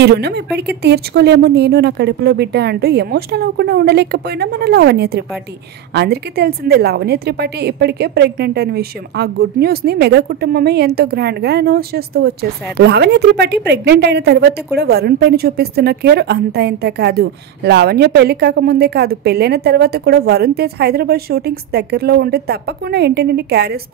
ఈ రుణం ఎప్పటికీ తీర్చుకోలేము నేను నా కడుపులో బిడ్డ అంటూ ఎమోషనల్ అవ్వకుండా ఉండలేకపోయినా మన లావణ్య త్రిపాఠి. అందరికీ తెలిసిందే లావణ్య త్రిపాఠి ఇప్పటికే ప్రెగ్నెంట్ అనే విషయం. ఆ గుడ్ న్యూస్ ని మెగా కుటుంబమే ఎంతో గ్రాండ్ గా అనౌన్స్ చేస్తూ వచ్చేసారు. లావణ్య త్రిపాఠి ప్రెగ్నెంట్ అయిన తర్వాత కూడా వరుణ్ పైన చూపిస్తున్న కేర్ అంతా ఇంత కాదు. లావణ్య పెళ్లి కాకముందే కాదు, పెళ్ళైన తర్వాత కూడా వరుణ్ తేజ్ హైదరాబాద్ షూటింగ్స్ దగ్గరలో ఉంటే తప్పకుండా ఇంటి నుండి క్యారియర్స్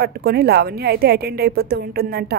పట్టుకొని లావణ్య అయితే అటెండ్ అయిపోతూ ఉంటుందంట.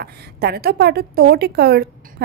తనతో పాటు తోటి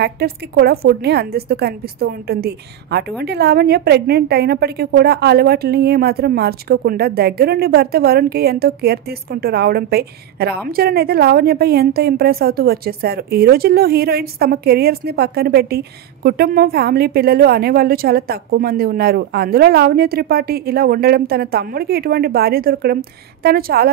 యాక్టర్స్కి కూడా ఫుడ్ని అందిస్తూ కనిపిస్తూ ఉంటుంది. అటువంటి లావణ్య ప్రెగ్నెంట్ అయినప్పటికీ కూడా ఆ అలవాట్లని ఏమాత్రం మార్చుకోకుండా దగ్గరుండి భర్త వరుణ్కి ఎంతో కేర్ తీసుకుంటూ రావడంపై రామ్ చరణ్ అయితే లావణ్యపై ఎంతో ఇంప్రెస్ అవుతూ వచ్చేసారు. ఈ రోజుల్లో హీరోయిన్స్ తమ కెరియర్స్ని పక్కన పెట్టి కుటుంబం, ఫ్యామిలీ, పిల్లలు అనేవాళ్ళు చాలా తక్కువ మంది ఉన్నారు. అందులో లావణ్య త్రిపాఠి ఇలా ఉండడం, తన తమ్ముడికి ఇటువంటి భార్య దొరకడం తను చాలా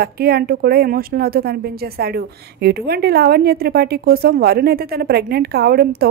లక్కీ అంటూ కూడా ఎమోషనల్ అవుతూ కనిపించేశాడు. ఇటువంటి లావణ్య త్రిపాఠి కోసం వరుణ్ అయితే తన ప్రెగ్నెంట్ కావడంతో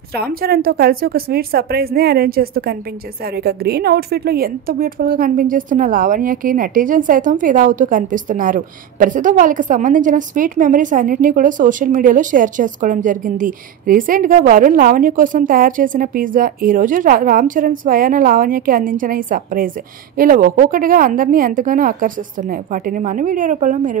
రామ్ చరణ్తో కలిసి ఒక స్వీట్ సర్ప్రైజ్ని అరేంజ్ చేస్తూ కనిపించేశారు. ఇక గ్రీన్ అవుట్ఫిట్లో ఎంతో బ్యూటిఫుల్గా కనిపించేస్తున్న లావణ్యకి నెటిజన్స్ సైతం ఫిదా అవుతూ కనిపిస్తున్నారు. ప్రస్తుతం వాళ్ళకి సంబంధించిన స్వీట్ మెమరీస్ అన్నింటినీ కూడా సోషల్ మీడియాలో షేర్ చేసుకోవడం జరిగింది. రీసెంట్గా వరుణ్ లావణ్య కోసం తయారు చేసిన పిజ్జా, ఈరోజు రామ్ చరణ్ స్వయాన లావణ్యకి అందించిన ఈ సర్ప్రైజ్ ఇలా ఒక్కొక్కటిగా అందరినీ ఎంతగానో ఆకర్షిస్తున్నాయి. వాటిని మన వీడియో రూపంలో మీరు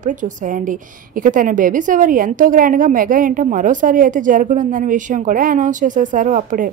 ఇప్పుడు చూసేయండి. ఇక తన బేబీ షవర్ ఎంతో గ్రాండ్గా మెగా ఇంట మరోసారి అయితే జరగనుందనే విషయం కూడా అనౌన్స్ చేసేసారు అప్పుడే.